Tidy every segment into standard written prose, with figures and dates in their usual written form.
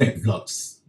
Tech vlogs.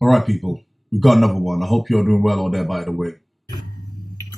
All right, people, we got another one. I hope you're doing well out there, by the way.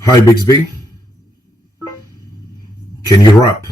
Hi, Bixby. Can you rap?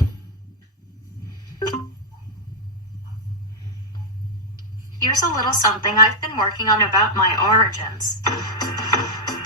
Here's a little something I've been working on about my origins.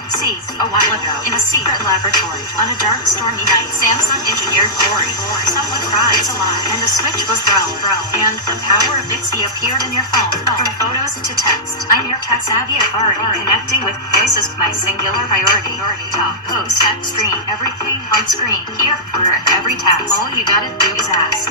See, a while ago, in a secret laboratory, on a dark, stormy night, Samsung engineered Glory. Someone cried alive, and the switch was thrown, and the power of Bixby appeared in your phone. From photos to text, I'm your tech-savvy authority, connecting with voices, my singular priority. Talk, post, text, stream, everything on screen, here for every task. All you gotta do is ask.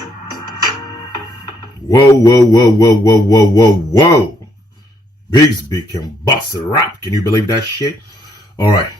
Whoa, whoa, whoa, whoa, whoa, whoa, whoa, whoa. Bixby can bust a rap. Can you believe that shit? All right.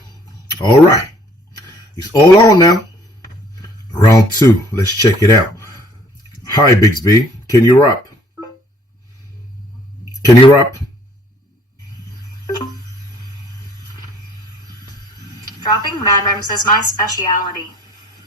All right. It's all on now. Round 2. Let's check it out. Hi, Bixby. Can you rap? Can you rap? Dropping mad rhymes is my speciality.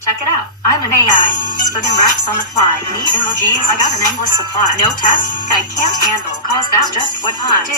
Check it out. I'm an AI. Spitting raps on the fly. Need emojis, I got an endless supply. No test, I can't handle, cause that's just what I do.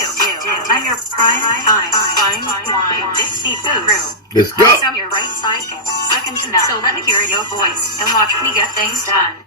I'm your prime time. Fine wine. Bixby guru. Let's go. I'm your right sidekick. Second to none. So let me hear your voice and watch me get things done.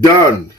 Done.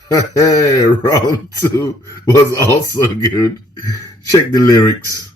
Round 2 was also good. Check the lyrics.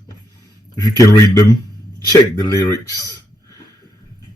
If you can read them, check the lyrics.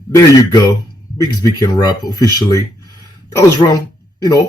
There you go. Bixby can rap officially. That was round,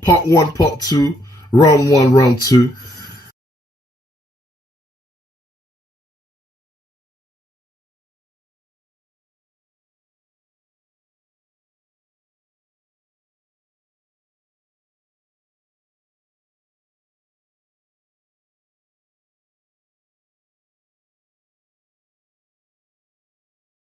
part 1, part 2, round 1, round 2.